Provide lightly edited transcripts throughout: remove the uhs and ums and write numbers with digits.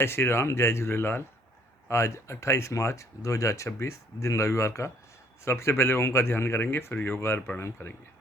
जय श्री राम, जय झूलेलाल। आज 28 मार्च 2026 दिन रविवार का। सबसे पहले ओम का ध्यान करेंगे, फिर योगा और प्राणायाम करेंगे।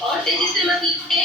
और तेजी से मत लिखे।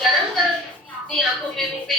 गरम गरम अपनी आंखों पे मुंह पे।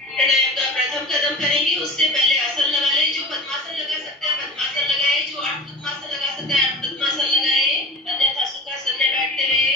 प्राणायाम का प्रथम कदम करेंगे, उससे पहले आसन लगा ले। जो पद्मासन लगा सकता है पद्मासन लगाए, जो अर्ध पद्मासन लगा सकता है अर्ध पद्मासन लगाए, अन्यथा सुखासन में बैठते हुए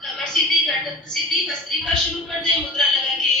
कमर सीधी, गर्दन सीधी, भस्त्रिका शुरू कर दे मुद्रा लगा के।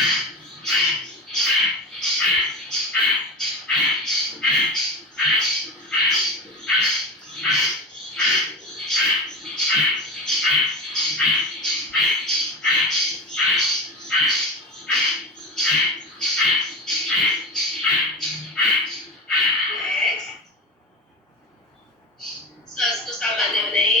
सांस को सामान्य बनाए।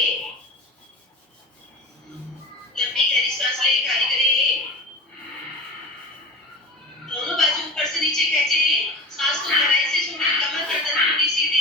लंबी गहरी सांस ले, खाली करें। दोनों बाजू ऊपर से नीचे खींचे। सांस को गहराई से छोड़े, कमर गर्दन पूरी सीधी।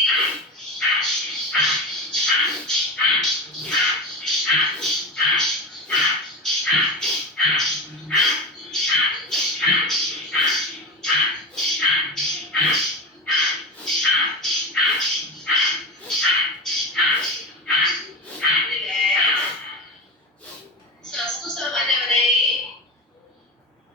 सांस को सामान्य बनाए।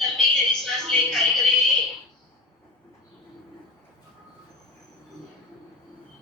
लंबी गहरी सांस ले, खाली करें।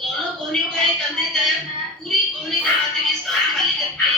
दोनों कोहनी उठाए कंधे तक, पूरी कोहनी दबाते हुए सांस खाली करके।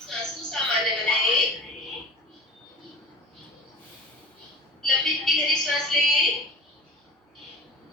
सांस को सामान्य बनाए। लंबी गहरी सांस ले।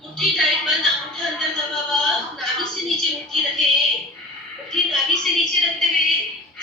मुट्ठी टाइट बंद, अंगूठा अंदर दबा हुआ, नाभि से नीचे मुट्ठी रखे। मुट्ठी नाभि से नीचे रखते हुए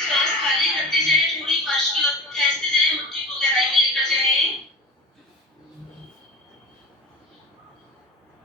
सांस खाली करते जाए, थोड़ी फर्श की ओर खींचते जाए, मुट्ठी को गहराई में लेकर जाए।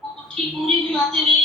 मुट्ठी पूरी घुमाते हुए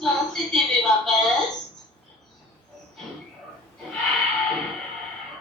सांस लेते हुए वापस।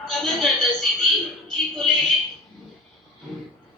कमर गर्दन सीधी, मुट्ठी खोले।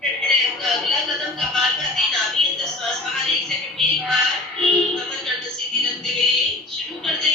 प्राणायाम का अगला कदम कपालभाति, नाभि अंदर श्वास बाहर। 1 सेकंड में एक बार कमर गर्दन सीधी रखते हुए शुरू कर दे।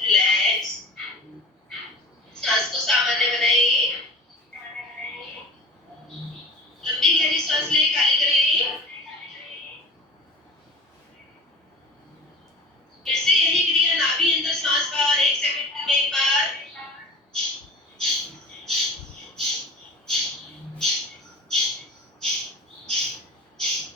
रिलैक्स। सांस को सामान्य बनाए।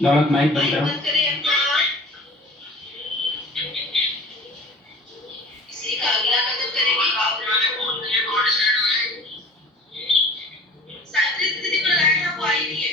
दौलत माइक बंद माइक करो। बंद करें अपना। इसी का अगला कदम करेंगे सावित्री दीदी को लगाया था, वो आई नहीं है।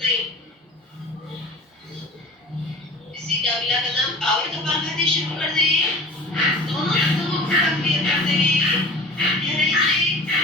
नहीं, इसी का अगला कदम पावर कपालभाति शुरू कर दें। दोनों हाथों को पूरा क्लियर कर दें गहराई से।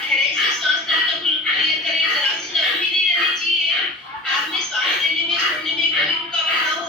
गहराई से सांस लेकर क्लियर करें। जरा सी नमी भी नहीं रहनी चाहिए। आप में सांस लेने में छोड़ने में कोई रुकावट ना हो।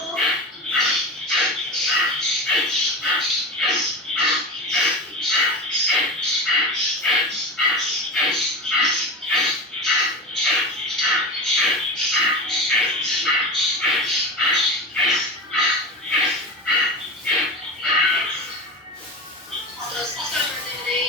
सांस को समझते हुए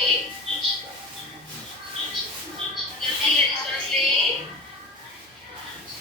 गहरी गहरी सांस लें।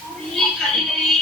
पूरी खाली करें।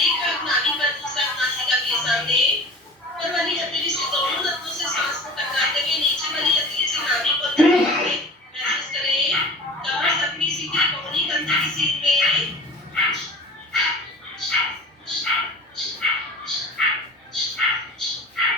एक हाथ नाभि पर, दूसरा हाथ नासिका के सामने। ऊपर वाली हथेली से दोनों हाथों से सांस को टकराते हुए नीचे वाली हथेली से नाभि को अंदर महसूस करें। कमर सबकी सीधी, कोहनी कंधे की सीध में।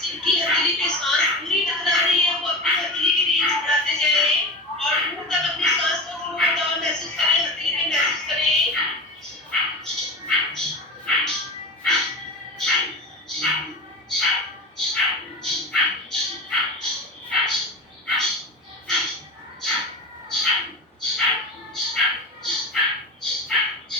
जिनकी हथेली पे सांस पूरी टकरा रही है, वो अपनी हथेली की रेंज बढ़ाते जाएं और दूर तक अपनी सांस को थोड़ा और महसूस करें। हथेली पे महसूस करें।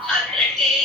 हाथ रखें।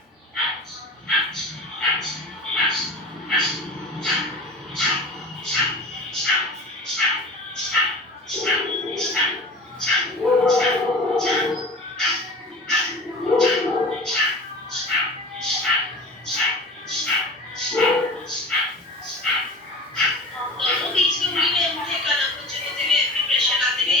दोनों बीच की उंगली में अंगूठे का नाखून चुभते हुए अपनी प्रेशर लाते हुए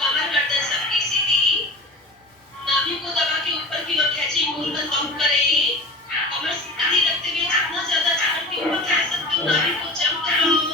कमर गर्दन सबकी सीधी। नाभि को दबा के ऊपर की ओर खींचे, मूल बंद पंप करें। कमर सीधी रखते हुए जितना ज्यादा झटक के ऊपर खींच सकते हो, नाभि को जंप कराओ।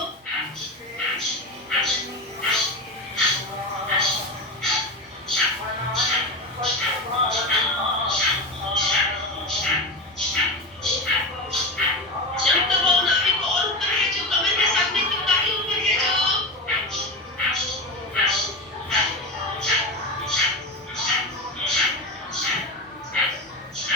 जंप दबाओ, नाभि को और ऊपर खींचो, कमर के साथ में चिपका के ऊपर खींचो।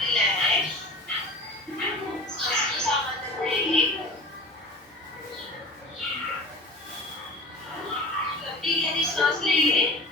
रिलैक्स। सांस को सामान्य करें। लंबी गहरी सांस लें।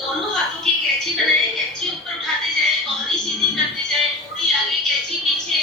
दोनों हाथों की कैंची बनाएं। कैंची ऊपर उठाते जाएं, कोहनी सीधी करते जाएं, थोड़ी आगे, कैंची पीछे।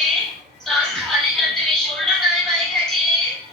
सांस खाली करते हुए शोल्डर दाएं बाएं खींचें।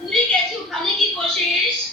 पूरी कैंची उठाने की कोशिश।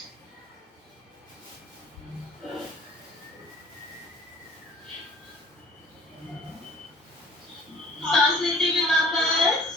सांस लेते हुए वापस।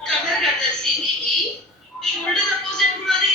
कमर गर्दन सीधी की, शोल्डर अपोजिट घुमा दें।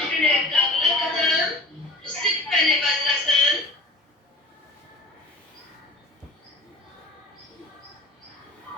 अपने का अगला कदम, उससे पहले वज्रासन।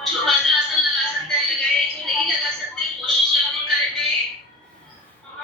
जो वज्रासन लगा सकते हैं लगाए, जो नहीं लगा सकते कोशिश जरूर करें।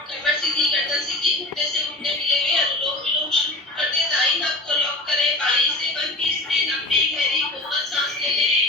कमर सीधी, गर्दन सीधी, घुटने से घुटने मिले हुए। अनुलोम विलोम शुरू कर दें। दाईं नाक को लॉक करें। बाईं से 1 20 में लंबी गहरी कोमल सांस ले लें।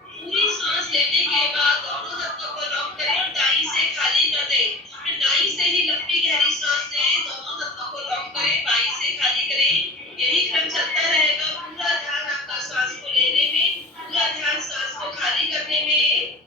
पूरी सांस लेने के बाद दोनों हाथों को लॉक करें और दाईं से खाली कर दें। फिर दाईं से ही लंबी गहरी सांस लें। दोनों हाथों को लॉक करें, बाईं से खाली करें। यही क्रम चलता रहेगा। पूरा ध्यान आपका सांस को लेने में, पूरा ध्यान सांस को खाली करने में।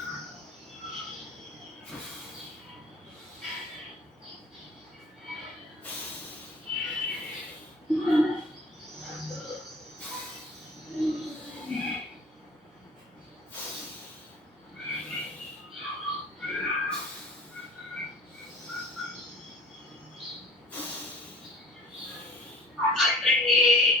हाथ रखिए।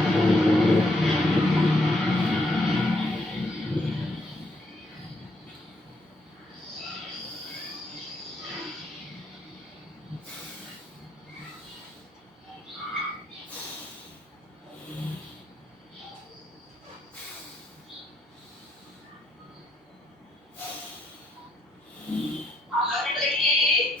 हाथ रखिए।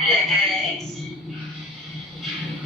रिलैक्स।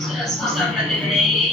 सांस को संभालते बनाइए।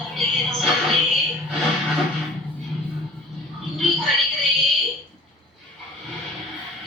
अपने के अनुसार लें। पूरी खाली करें।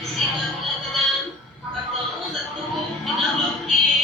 किसी का अपना कदम अपनाओ तत्वों को बिना लॉक किए।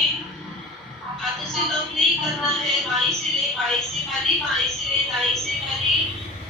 हाथों से लॉक नहीं करना है। बाई से ले, बाई से खाली, बाई से ले, दाई से खाली।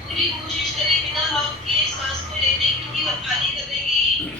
पूरी कोशिश करें बिना लॉक किए सांस को लेने की और खाली करने की।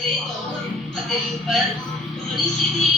ले दोनों हथेली ऊपर, कोहनी सीधी,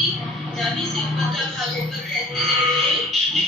नाभि से ऊपर का भाग ऊपर खींचते हुए,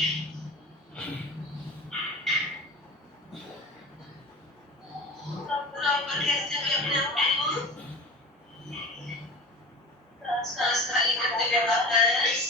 पूरा ऊपर खींचते हुए अपने आप को सांस खाली करते हुए वापस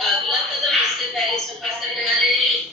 अगला कदम इससे पहले सुखासन लगा लें।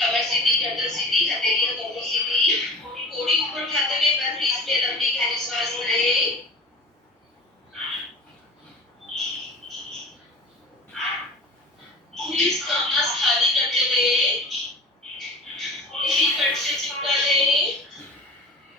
कमर सीधी, गर्दन सीधी, हथेलियां दोनों सीधी, कोड़ी ऊपर उठाते हुए बंद बीच में लंबी गहरी सांस लें। पूरी सांस खाली करते हुए पूरी कट से चिपका लें।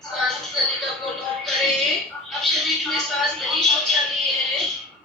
सांस नलिका को लॉक करें। अब शरीर में सांस नहीं पहुंचानी है।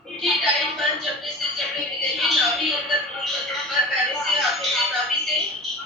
मुट्ठी टाइट बंद, जबड़े से जबड़े मिले हुए, नाभि अंदर मूल बंधन पर, पैरों से हाथों से नाभि से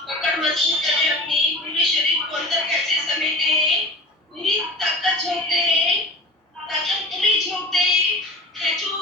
पकड़ मजबूत करें। अपनी पूरे शरीर को अंदर कैसे समेटें, पूरी ताकत झोंक दें, ताकत पूरी झोंक दें। खींचो,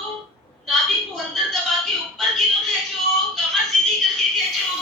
नाभि को अंदर दबा के ऊपर की ओर खींचो, कमर सीधी करके खींचो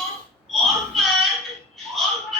और ऊपर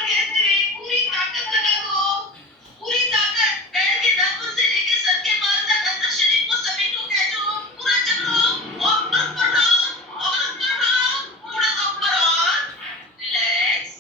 खींचते हुए पूरी ताकत लगा दो। पूरी ताकत पैर के नाखून से लेकर सर के बाल तक अंदर शरीर को समेटो, खींचो, पूरा जकड़ो और ऊपर बढ़ो और ऊपर बढ़ो, थोड़ा सा ऊपर और रिलैक्स।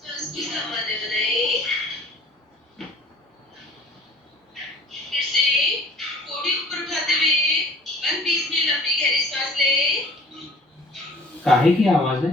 सांस की सामान्य बनाएं। फिर से कोड़ी ऊपर उठाते हुए बंद बीच में लंबी गहरी सांस लें। काहे की आवाज है?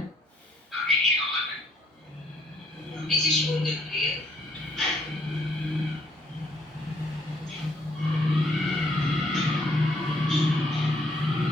पीछे शोर करके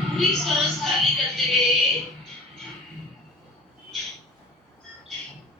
पूरी सांस खाली करते हुए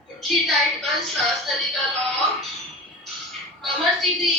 मुट्ठी टाइट बंद, सांस नलिका लॉक, कमर सीधी,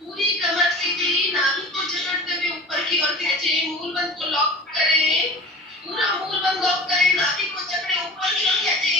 पूरी कमर सीधी, नाभि को जकड़ते हुए ऊपर की ओर खींचे, मूल बंध को लॉक करें, पूरा मूल बंध लॉक करें, नाभि को जकड़े ऊपर की ओर खींचे,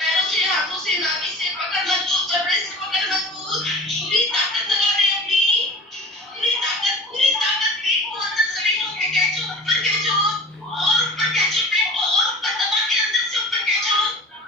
पैरों से हाथों से नाभि से पकड़ मजबूत, जबड़े से पकड़ मजबूत, पूरी ताकत लगा दें अपनी, पूरी ताकत पेट को अंदर समेटो के खींचो, ऊपर खींचो और ऊपर खींचो, पेट को और ऊपर दबा के अंदर से ऊपर खींचो,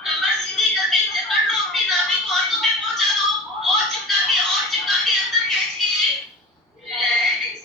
कमर सीधी करके जकड़ लो, अपनी नाभि को हाथों में पहुंचा दो और चिपका के अंदर खींच के रिलैक्स।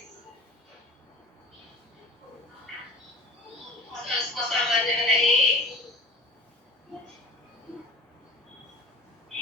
सांस को सामान्य बनाएं।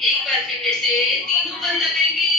एक बार फिर से तीनों बंद लगेंगे।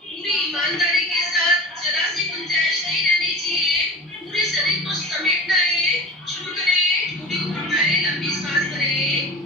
पूरी ईमानदारी के साथ, जरा सी गुंजाइश नहीं रहनी चाहिए, पूरे शरीर को समेटना है। शुरू करें, पूरी ऊपर उठाएं, लंबी सांस भरें।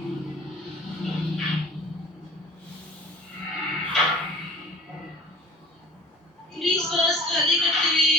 पूरी सांस खाली करते हुए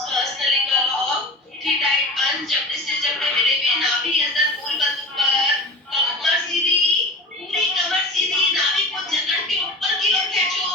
सांस नलिका लॉक, मुट्ठी टाइट बंद, जबड़े से जबड़े मिले हुए, नाभि अंदर मूल बंध ऊपर, कमर सीधी, पूरी कमर सीधी, नाभि को जकड़ के ऊपर की ओर खींचो,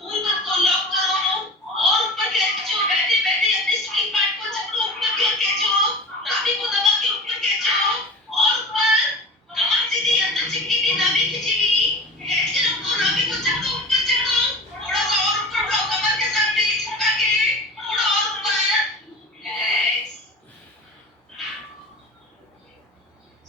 मूल बंध को लॉक करो और ऊपर खींचो, बैठे बैठे अपने स्प्रिंग पार्ट को जकड़ो, ऊपर की ओर खींचो, नाभि को दबा के ऊपर खींचो और ऊपर, कमर सीधी, अंदर चिपकी हुई नाभि खींची हुई, खींच के रखो, नाभि को जकड़ो, ऊपर जकड़ो, थोड़ा सा और ऊपर उठाओ, कमर के साथ पेट झुका के थोड़ा और ऊपर रिलैक्स।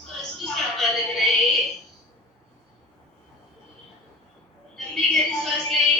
सांस की सामान्य बनाएं। लंबी गहरी सांस लें।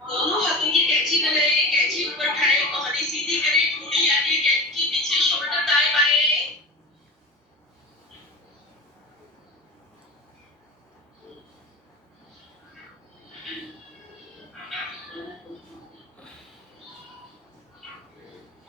दोनों हाथों की कैंची बनाएं, कैंची ऊपर उठाएं, कोहनी सीधी करें, ठोड़ी आगे, कैंची पीछे, शोल्डर दाएं बाएं।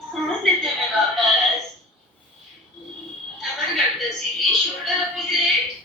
सांस लेते हुए वापस कमर गर्दन सीधी, शोल्डर अपोजिट,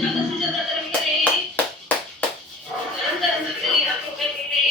ज्यादा से ज्यादा गर्म करें, गरम गरम तंदूरी आंखों में मिले।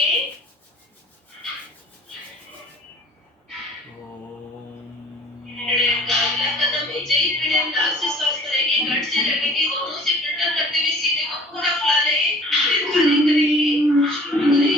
अगला कदम उज्जैन पीड़े नाक से सांस करेंगे, गट से रखेंगे, दोनों से फिल्टर करते हुए सीने को पूरा फुला लें, फिर खाली करें, शुरू करें।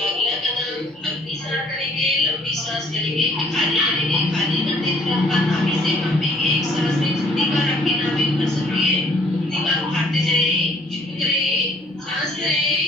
अगला कदम अपनी सांस करेंगे, लंबी सांस करेंगे, खाली करेंगे, खाली करते तुरंत बाद नाभि से पंपेंगे। एक सांस में जितनी बार आपकी नाभि भर सकती है उतनी बार उठाते जाएं, शुरू करें, सांस लें,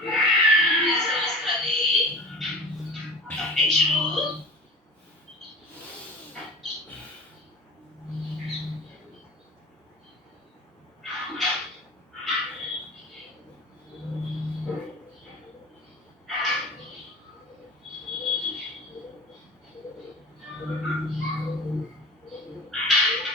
फिर सांस खाली, पंपिंग शुरू।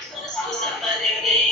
सांस को संभाले रखें,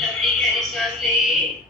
लंबी गहरी सांस लें,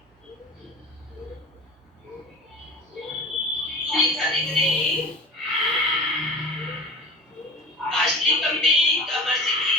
पूरी खाली करें, पार्शली पंपिंग कमर से की।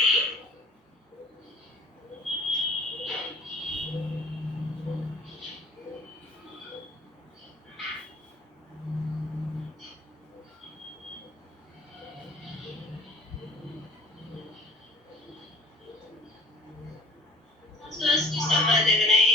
सांस को संभाले रखें,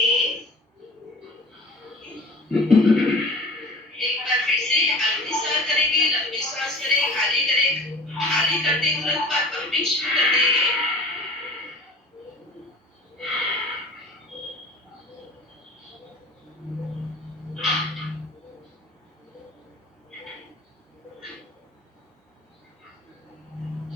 एक बार फिर से अपनी सांस करेंगे, लंबी सांस करें, खाली करें, खाली करते तुरंत बाद पंपिंग शुरू कर देंगे।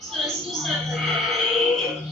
सांस को संभाले रखें,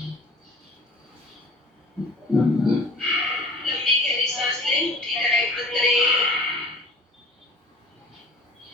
लंबी गहरी सांस लें, मुट्ठी टाइट बंद करें,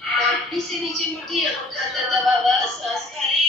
नाभि से नीचे मुट्ठी अंगूठा अंदर दबा हुआ, सांस खाली,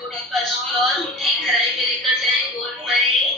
थोड़ी पार्श्वी और मुट्ठी गहराई में लेकर जाएं, गोल घुमाएं,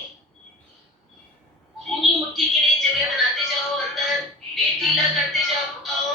पूरी मुट्ठी के लिए जगह बनाते जाओ, अंदर पेट ढीला करते जाओ, घुमाओ।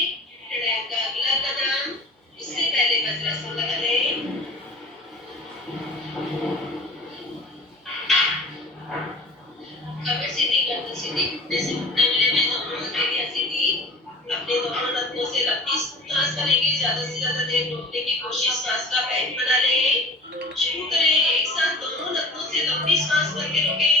नथनों से लंबी सांस करेंगे, ज्यादा से ज्यादा देर रोकने की कोशिश, सांस का बैंक बना लें। शुरू करें, एक साथ दोनों नथनों से लंबी सांस करके रोकें।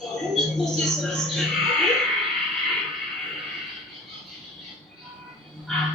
दोनों नथनों से सांस लें,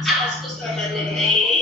सांस को सामान्य बनाएं।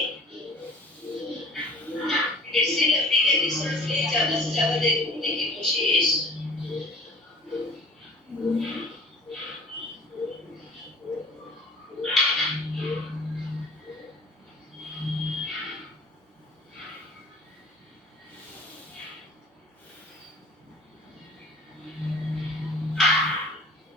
फिर से लंबी गहरी सांस लें, ज्यादा से ज्यादा देर रुकने की कोशिश।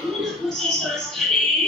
दोनों नथनों से सांस लें,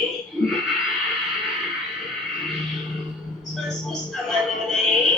सांस को सामान्य बनाएं।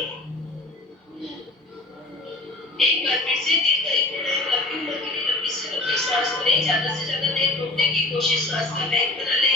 एक बार फिर से दिल का इतना लंबी उम्र के लिए लंबी से लंबी सांस करें, ज्यादा से ज्यादा देर रोकने की कोशिश, सांस का बैंक बना लें।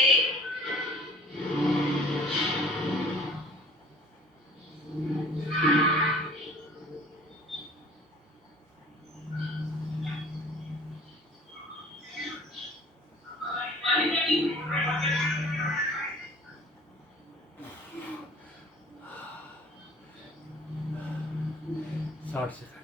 साठ सेकंड।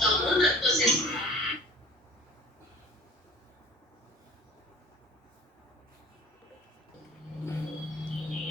दोनों नथनों से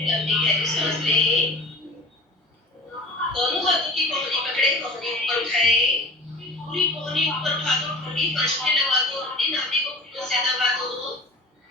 लंबी गहरी सांस लें, दोनों हाथों की कोहनी पकड़े, कोहनी ऊपर उठाएं। पूरी कोहनी ऊपर उठा दो, ठंडी फर्श में लगा दो, अपनी नाभि को घुटनों से दबा दो।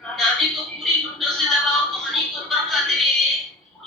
नाभि को पूरी घुटनों से दबाओ, कोहनी को ऊपर उठाते हुए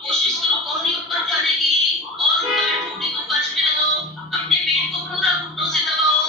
कोशिश करो कोहनी ऊपर उठाने की, और ऊपर ठोड़ी को फर्श में लगाओ, अपने पेट को पूरा घुटनों से दबाओ।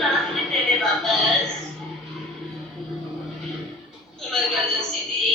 सांस लेते हुए वापस कमर गर्दन सीधी,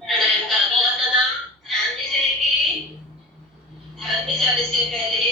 प्राणायाम का अगला कदम ध्यान में जाएंगे। ध्यान में जाने से पहले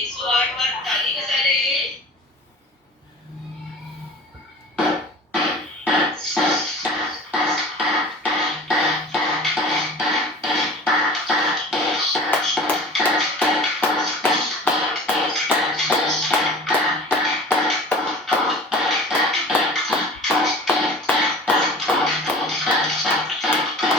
108 बार ताली बजा लें।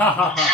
हा हा हा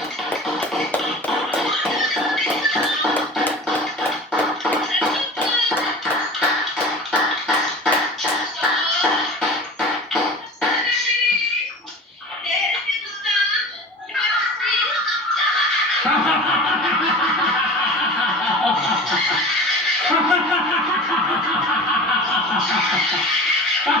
Next,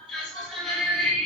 सांस को संभालने वाली,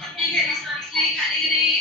अपनी गहरी सांस ले, खाली करें।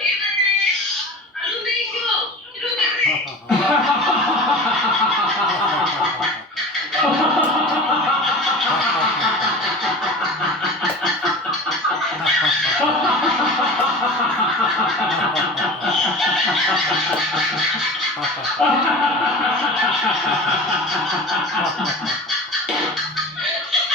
ये बताएं, मालूम नहीं क्यों कर रहे हैं? सांस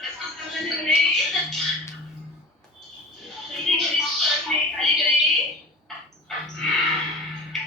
को संभालने वाली, अपनी गहरी सांस ले, खाली करें।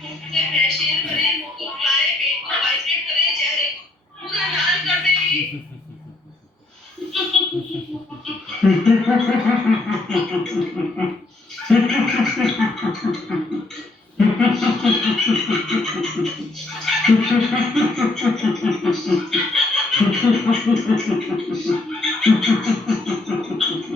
मुंह से फ्रेश एयर भरें, मुंह को फुलाएं, पेट को वाइब्रेट करें, चेहरे को पूरा लाल कर दें।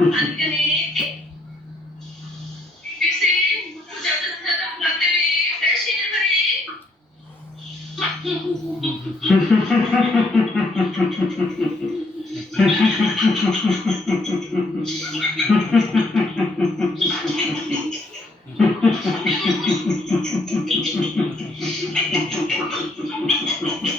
बंद करें। फिर से मुंह को ज्यादा से ज्यादा फुलाते हुए फ्रेश एयर भरें।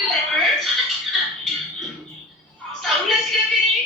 Relax. Soundless sleeping.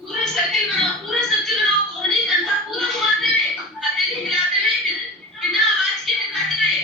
पूरा सर्किल बनाओ, कोहनी कंधा पूरा घुमाते हुए, हथेली हिलाते हुए, बिना आवाज के दिखाते हुए।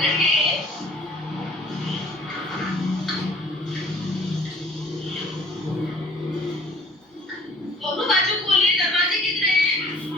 लगे, दोनों बाजू खोलिए, दरवाजे की तरह,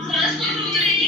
सांस को रोक रही।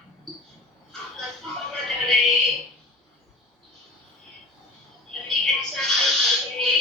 सांस को संभालने वाले, अपनी गहरी सांस लें।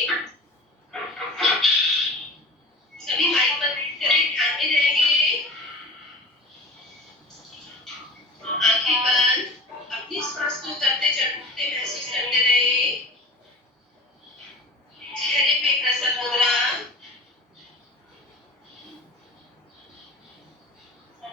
सभी माइक पर करें, ध्यान में रहेंगे। आंखें बंद, अपनी सांस को उतरते चढ़ते महसूस करते रहे। चेहरे पे प्रसन्न मुद्रा,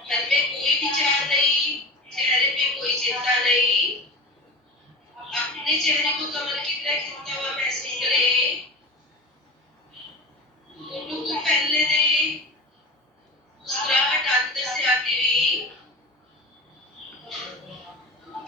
मन में कोई विचार नहीं, चेहरे पे कोई चिंता नहीं। अपने चेहरे को कमल की तरह खिलता हुआ महसूस करें। होठों को फैलने दें, मुस्कुराहट अंदर से आती हुई।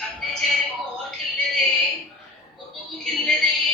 अपने चेहरे को और खिलने दें, होठों को खिलने दें।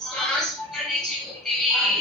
सांस ऊपर नीचे घूमती हुई,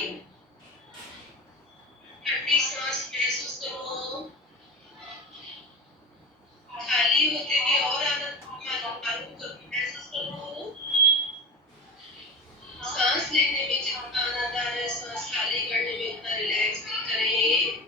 ठंडी सांस महसूस करो। खाली होते हुए और आनंद महसूस करो। सांस लेने में जितना आनंद आ रहा है, सांस खाली करने में उतना रिलैक्स फील करें।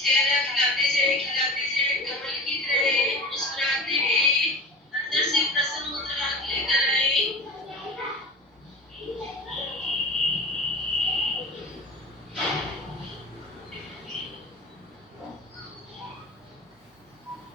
चेहरा खिलाते जाए, कमल की तरह मुस्कुराते हुए, अंदर से प्रसन्न मुद्रा लेकर आए।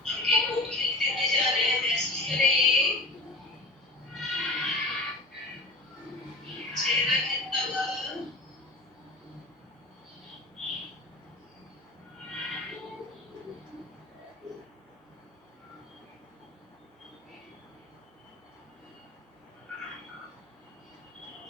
आपके होंठ खिलते हुए जा रहे हैं, महसूस करें। चेहरा खिलता हुआ।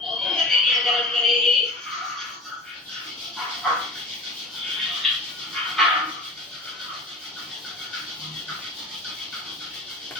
दोनों हथेलियां गरम करें।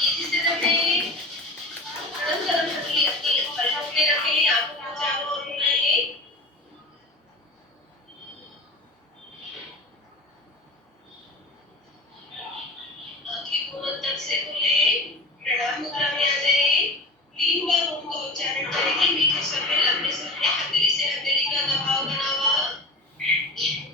तेजी से रखें। गरम गरम हथेली अपनी पलकों पे रखें, आंखों को चारों ओर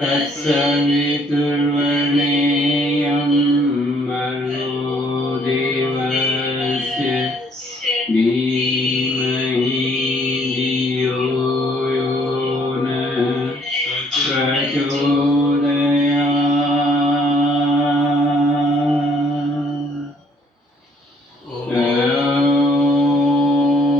तत्सवितुर्वरेण्यं भर्गो देवस्य धीमहि धियो यो नः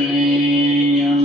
तत्सवितुर्वरेण्यं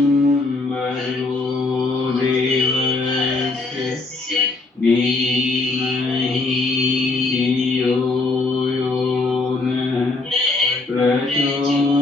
भर्गो देवस्य धीमहि धियो यो नः प्रचोदयात्।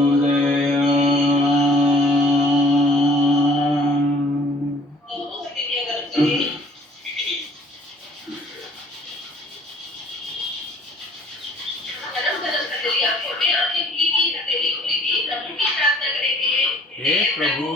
गरम गरम हथेली आंखों में आंखें खुली थी, हथेली खुली थी। प्रभु की प्रार्थना करेंगे। हे प्रभु,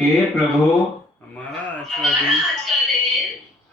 हे प्रभु,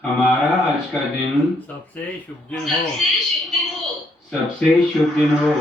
हमारा आज का दिन सबसे शुभ दिन हो। सबसे शुभ दिन हो।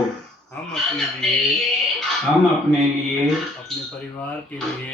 हम अपने लिए, अपने परिवार के लिए,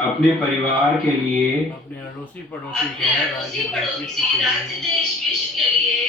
अपने परिवार के लिए, अपने अड़ोसी पड़ोसी शहर राज्य देश विश्व के लिए,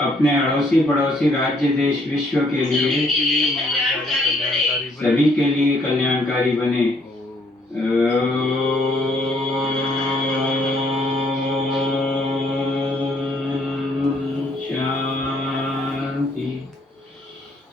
अपने अड़ोसी पड़ोसी राज्य देश विश्व के लिए सभी के लिए कल्याणकारी बने। शांति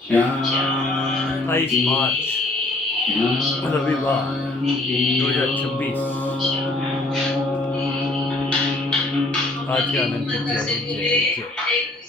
शांति। 28 मार्च रविवार 2026। आज के आनंद की जय जय जय।